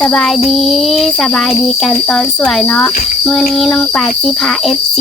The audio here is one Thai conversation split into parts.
สบายดีกันตอนสวยเนาะมื้อนี้น้องปาสิพา FC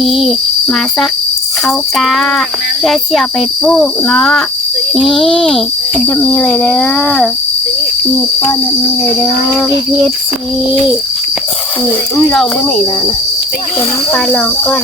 มาสักเข้ากาเพื่อเสี่ยวไปปลูกเนาะนี่เป็นแบบนี้เลยเด้อนี่ป้อนแบบนี้เลยเด้อพี่ FC นี่เราเมื่อไหร่นะเดี๋ยวน้องปาลองก่อน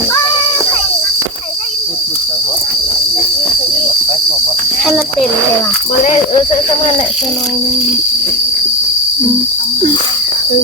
ให้มันเต็มเลยว่ะ บอลแรกใส่สมันแหละใส่น้อยนึง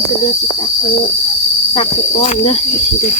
สลีจิตักตักทุกก้อนเด้อทีเดียว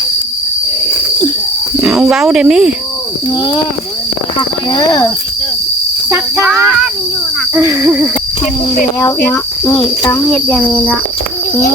เอาเว้าได้มั้ยนี่ผักเด้อสักกาอยู่นะเฮ็ดแล้วเนาะนี่ต้องเฮ็ดอย่างนี้เนาะนี่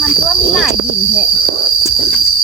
มันตัวมีหลายดินแท้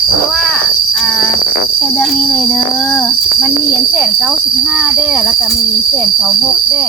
เพราะว่าเฮ็ดแบบนี้เลยเด้อมันมี195ได้แล้วก็มี126ได้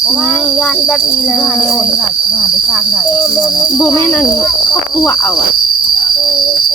เพราะว่าย้อนแบบนี้เลยได้โอนหลักว่าได้ฝากหลักบูแม่นั่นเขาตัวเอาอ่ะ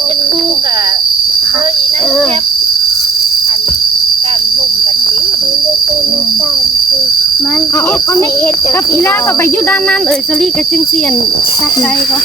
เฮ็ดคู่กับอีนั่นแคบอันการลุ่มกันหั่นดิมันเฮ็ดกับอีล่าก็ไปอยู่ด้านนั้นสลีก็จึงเสียนซักได้ก็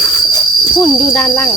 หุ่นอยู่ด้านล่าง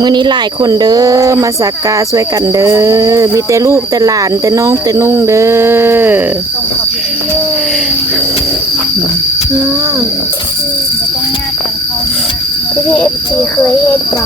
มื้อนี้หลายคนเด้อมาสักการะช่วยกันเด้อมีแต่ลูกแต่หลานแต่น้องแต่นุ่งเด้อต้องญาติกันเข้าพี่ FC เคยเฮ็ดบ่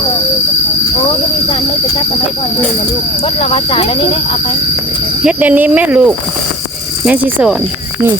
โอ้ก็มีจานให้ไปจับกันไว้ก่อนอยู่นะลูกเบิดละว่าจานแล้วนี่เอาไปเฮ็ดเดี๋ยวนี้แม่ลูกแม่สิสอนนี่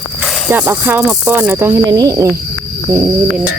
จับเอาข้าวมาป้อนเราต้องเฮ็ดเดี๋ยวนี้นี่เดี๋ยวนี้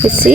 ไปสิ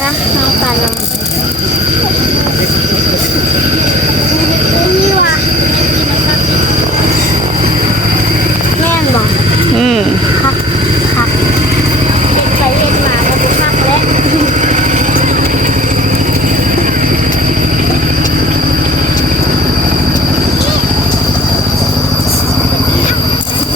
นะน้องปลาลองนี่ว่ะแม่นบ่ครับเฮ็ดไปเฮ็ดมาแล้วบ่คักแล้ว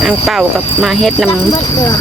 อังเป่ากับมาเฮ็ดนำเบิดเด้อ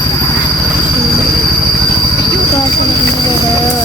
ก็สนุกเลยเด้อ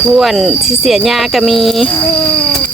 พวนที่เสียหญ้าก็มี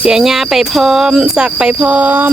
เสียหญ้าไปพร้อมสักไปพร้อม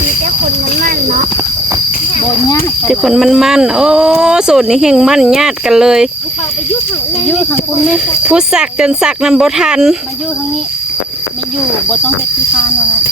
มีแต่คนมันเนาะบ่ญาติแต่คนมันโอ้สูตรนี้เฮงมันญาติกันเลยอยู่ทางคุณนี่ผู้สักจนสักนำบ่ทันมาอยู่ทางนี้ไม่อยู่บ่ต้องเฮ็ดที่ทานว่างั้น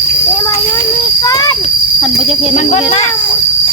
มาอยู่นี่ก่อนคันบ่จะเฮ็ดมันบ่ละ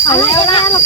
เอาแล้วละแล้ว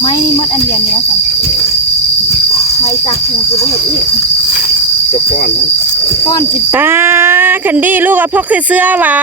ไม่นี่มดอันเดียวนี่แล้วสั่นไม่จักถึงสิบ่เฮ็ดอีกจะป้อนนะป้อนสิตาคันดี้ลูกเอาพกใส่เสื้อว่ะ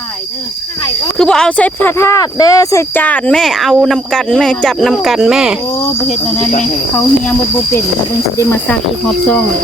ถ่ายเด้อถ่ายก็คือบ่เอาใส่พระธาตุเด้อใส่จานแม่เอานำกันแม่จับนำกันแม่โอ้บ่เฮ็ดอันนั้นแม่เขาเฮียบ่เป็นเขาเพิ่นสิได้มาซักอีกรอบ2เลย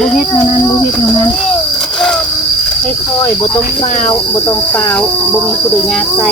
บ่เฮ็ดอันนั้นค่อยๆบ่ต้องฟาวบ่มีผู้ใดญาติใส่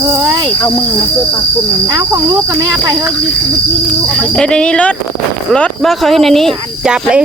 เฮ้ยเอามือมาเสื้อปากปุ่มอย่างนี้เอาของลูกกับแม่ไปเฮ้ยเมื่อกี้นี่ลูกเอาไปเดี๋ยวนี้รถบ่เขาเฮ็ดอันนี้จับเลย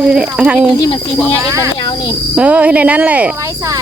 ทางที่มันสิเฮียอันนี้เอานี่เฮ็ดในนั้นแหละเอาไว้ใส่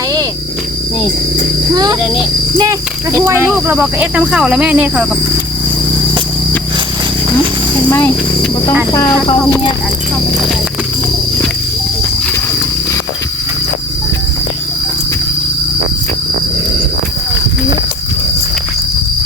นี่เดี๋ยวนี้แน่กระถ้วยลูกเราบอกกับน้ำข้าวแล้วแม่เนี่ยเขากับเห็นไหมบ่ต้องฟาวเขาเฮียอันเข้าไปใส่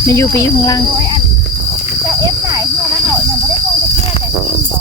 มันอยู่ปีข้างล่างเจ้าเอฟไหนเพื่อนนะเขายังไม่ได้คงจะเชื่อแต่ซิ่งบ่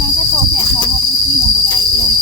ยังแค่โทรแสงทองเขาเป็นซิ่งยังบ่ได้เพื่อน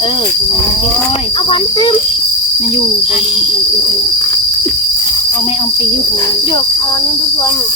ค่อยเอาวันซึมมันอยู่บนเอาไม่เอาปีอยู่ข้างล่างเดี๋ยวเอานี่ดูสวยค่ะ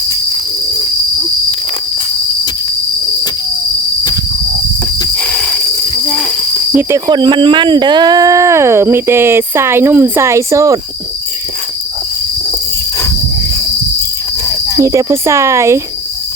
มีแต่คนมันเด้อมีแต่สายนุ่มสายโสด ก มีแต่ผู้ชาย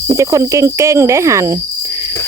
มีแต่คนเก่งๆได้หัน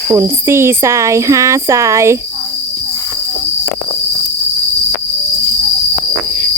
หุ่น4 ทราย 5 ทราย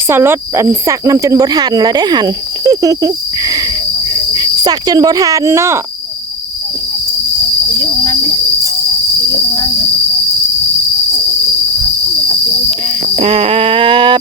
สลดอันสักนำจนบ่ทันแล้วได้หัน สักจนบ่ทันเนาะ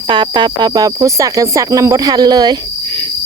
ป่าผู้สักกันสักนำบ่ทันเลย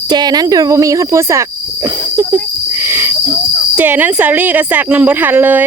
แจนั้นดูบ่มีฮอดผู้สัก แจนั้นสาลี่ก็สักนำบ่ทันเลย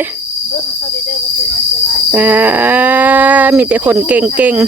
มีแต่คนเก่งๆ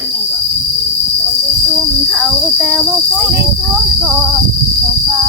แต่ว่าเขาได้สวมก่อนต้องเฝ้า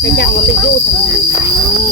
ไปจังมันไปอยู่ทำงาน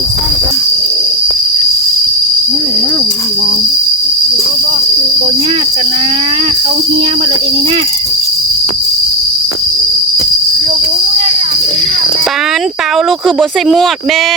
โบญาติกันนะเขาเฮียมาเลยทีนี้นะ ปานเปาลูกคือบ่ใส่หมวกเด้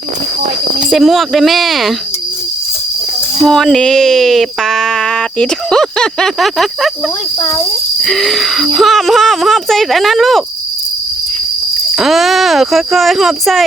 อยู่ที่คอยตรงนี้ ใส่หมวกได้แม่ฮอนนี่ปาติโต อุ้ยเปา หอมใส่อันนั้นลูกค่อยๆหอบใส่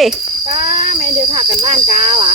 ก้าแม่เดือดผักกันบ้านกาวะ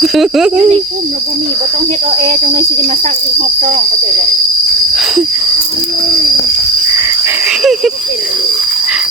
อยู่ในคุ้มแล้วบ่มีบ่ต้องเฮ็ดเอาแอร์จังเลยสิได้มาซักอีกหอบซ่องเขาใจบ่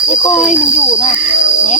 ไม่คอยมันอยู่นะเนี่ย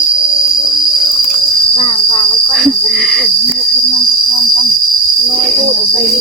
วางไว้ก่อนบ่มีกลุ่มยกขึ้นนั่งพักผ่อนก่อนน้อยพูดใส่ดิ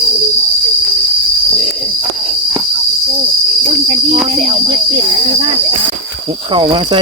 เบิ่งกันดีแม่เฮ็ดเป็นที่บ้าน เข้ามาใส่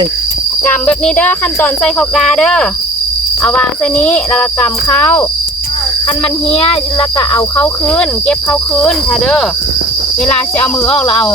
กำแบบนี้เด้อขั้นตอนใส่ข้าวกาเด้อเอาวางใส่นี้แล้วก็กำเข้าคันมันเฮียแล้วก็เอาเข้าคืนเก็บเข้าคืนค่ะเด้อเวลาสิเอามือออกแล้วเอา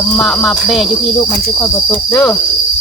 มาเบะอยู่พี่ลูกมันจะค่อยบ่ตกเด้อ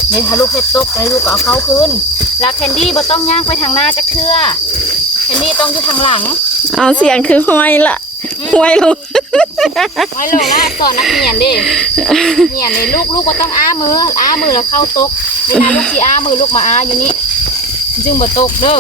เนี่ยถ้าลูกเฮ็ดตกให้ลูกก็เอาเข้าคืนแล้วแคนดี้บ่ต้องย่างไปทางหน้าจักเทื่อแคนดี้ต้องอยู่ทางหลังเอาเสียงคือห้อยละห้อยลง ห้อยลงละสอนนักเรียนดิเรียนเลยลูกก็ต้องอ้ามือแล้วเข้าตกเวลาลูกสิอ้ามือลูกมาอ้าอยู่นี่จึงบ่ตกเด้อ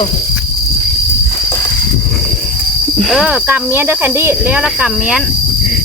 กำเมียนเด้อแคนดี้แล้วละกำเมียน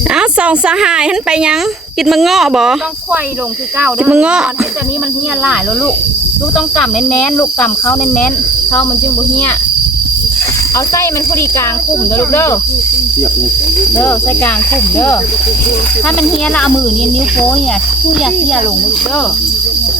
เอาสองสหายหันไปยังกินมังงอบ่ ต้องควยลงคือเก้าเด้ มันเงาะ ตอนที่ตอนนี้มันเฮียหลายแล้วลูกต้องกำแน่นๆลูกกำเข้าแน่นๆเข้ามันจึงบ่เฮียเอาไส้มันพอดีกลางคุ่มเด้อลูกเด้อ เทียบนี่ ไส้กลางคุ่มเด้อถ้ามันเฮียละเอามือนี่นิ้วโป้เนี่ยผู้อยากเฮียลงเด้อลูกเด้อ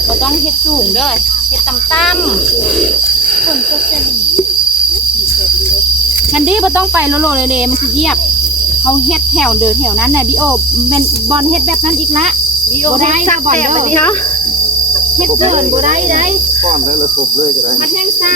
บ่ต้องเฮ็ดสูงเด้อเฮ็ดต่ำคันดี้บ่ต้องไปโลๆเลยมันสิเหยียบเขาเฮ็ดแถวเด้อแถวนั้นน่ะบิโอเป็นบอลเฮ็ดแบบนั้นอีกละบิโอได้ค่ะบอลเด้อเฮ็ดเกินบ่ได้ได้ ก้อนแล้วเราสบเลยก็ได้ มันแห้งซ่า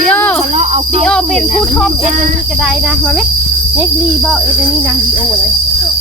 บิโอเป็นผู้ทอมเอ็นนี่ก็ได้นะมาไหมเอ็กลีบอกเอ็นนี่ดังบิโอเลย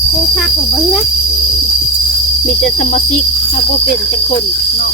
เฮ้ยคักหรือเปล่านะ มีแต่สมาชิกถ้าบ่เป็นจักคนเนาะ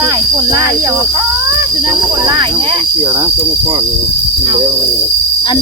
ลายฝนลายเดี๋ยวก็จะนั่งฝนลายแท้ เสียนะสมุก้อนนี่แล้วนี่ อัน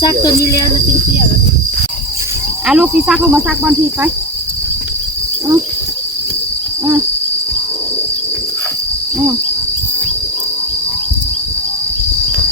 ซักตัวนี้แล้วแล้วติเสียแล้วลูกสิซักลงมาซักบอลทีไป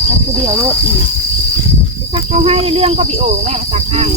ซักตัวเดียวโลดซักเขาให้เรื่องก็บิโอแม่มาซักห้าง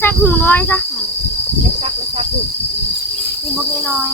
สักหูน้อยซะ เล็กซักลูก หูบกน้อย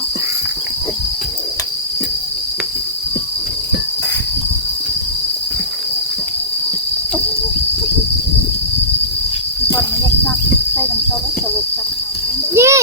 ก่อนมันเล็กซักใส่น้ำเต้าแล้วสรุปซัก นี่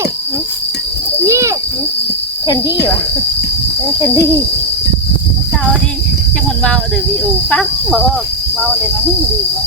แคนดี้วะแคนดี้ เต้าดิจังหวัดวาวเดี๋ยวบิโอปั๊บบอกวาวเดี๋ยวนั้นดีกว่า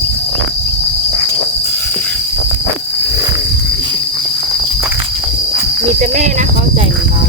มีแต่แม่นะเข้าใจมันเรา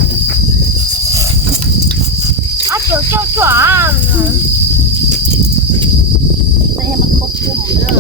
อ่ะจ๋วจ๋ว ไม่ให้มันครบคุมเด้อ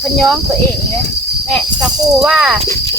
พย้องตัวเองนะแม่ตะคูว่า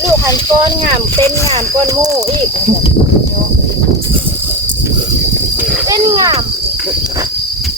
ลูกหันก้อนงามเป็นงามก้อนหมูอีก เป็นงาม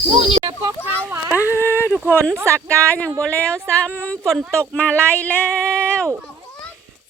มูนี่นะพวกเขาวะ ป้าทุกคนสักกาอย่างบ่แล้วซ้ำฝนตกมาไล่แล้ว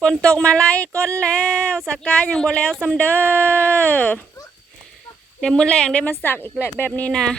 ฝนตกมาไล่ก้นแล้วสักกาอย่างบ่แล้วซ้ำเด้อเดี๋ยวมื้อแรงได้มาสักอีกแหละแบบนี้นะ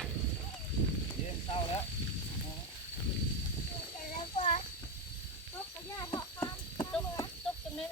มั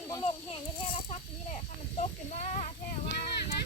นบ่ลงแห้งแท้ๆแล้วซักนี่แหละถ้ามันตกกันว่าแท้ว่านะ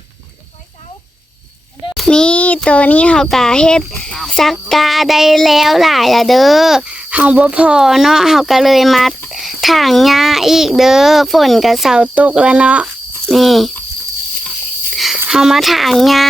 ไฟเจ้า นี่ตัวนี้เฮากะเฮ็ดซักกาได้แล้วหลายละเด้อเฮาบ่พอเนาะเฮาก็เลยมาถางหญ้าอีกเด้อฝนก็เซาตกแล้วเนาะนี่เฮามาถางหญ้า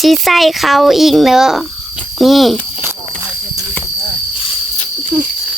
สิใส่เขาอีกเด้อนี่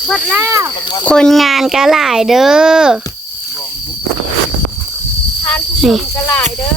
หมดแล้ว คนงานก็หลายเด้อ ทานผู้ชมก็หลายเด้อ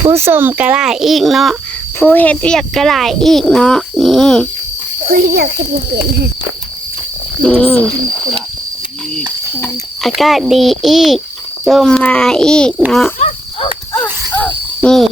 ผู้สมก็หลายอีกเนาะผู้เฮ็ดเวียกก็หลายอีกเนาะนี่ เฮ้ยอยากเฮ็ดบ่เป็น นี่อากาศดีอีกลมมาอีกเนาะนี่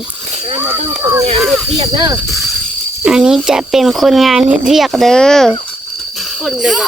แล้วมาต้องคนงานเฮ็ดเวียกเด้อ อันนี้จะเป็นคนงานเฮ็ดเวียกเด้อ คนเด้อ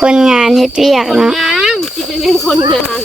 คนงานเฮ็ดเวียกเนาะ งามสิเป็นคนงาน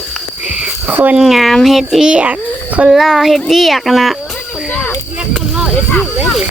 คนงามเฮ็ดเวียก คนหล่อเฮ็ดเวียกเนาะ คนงานเฮ็ดเวียกคนรอเฮ็ดเวียกได้ดิ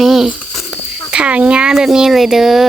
นี่ถางหญ้าแบบนี้เลยเด้อ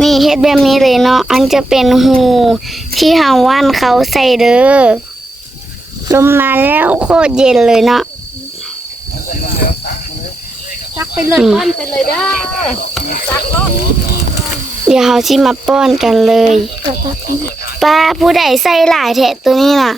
นี่เฮ็ดแบบนี้เลยเนาะอันจะเป็นหูที่เฮาว่านเขาใส่เด้อลมมาแล้วโคตรเย็นเลยเนาะ ซักไปเลยป้อนไปเลยเด้อซักเนาะ เดี๋ยวเขาชิมาป้อนกันเลยป้าผู้ใดใส่หลายแทะตัวนี้น่ะ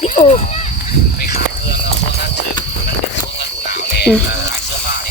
พี่โอ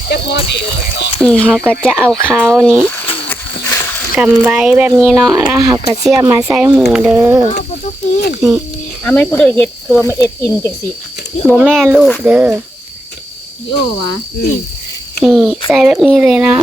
จักหมด นี่เขาก็จะเอาเขานี้กำไว้แบบนี้เนาะแล้วเขาก็เสียบมาใส่หูเด้อนี่ แม่ผู้ใดเฮ็ดคือว่ามันเอ็ดอินจังสิ โบแม่ลูกเด้อ โยวะ นี่ใส่แบบนี้เลยเนาะ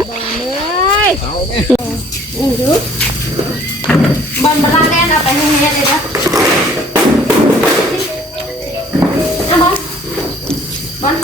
บอลบลาแดนเอาไปให้เฮ็ดเลยเด้อเอาบอล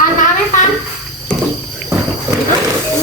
อ่านมาไหมปัน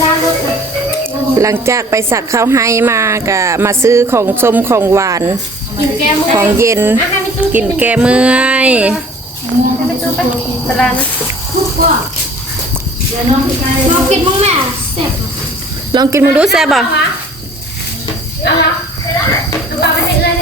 ล้างรถ หลังจากไปสักข้าวให้มาก็มาซื้อของส้มของหวาน กินแก้มือ ของเย็น ให้มีตู้ กินแก้เมื่อย ให้มีตู้ไปตลาดนะทุกว่าเดี๋ยวน้องพี่กายน้องกินมั้งแม่เสร็จ ลองกินมึงดูแซ่บบ่ เอาละเอาไปให้เลย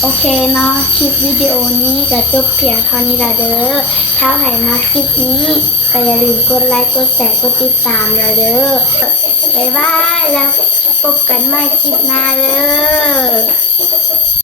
โอเคเนาะคลิปวิดีโอนี้ก็จบเพียงเท่านี้ละเด้อถ้าใครมาคลิปนี้ก็อย่าลืมกดไลค์กดแชร์กดติดตามละเด้อบ๊ายบายแล้วพบกันใหม่คลิปหน้าเด้อ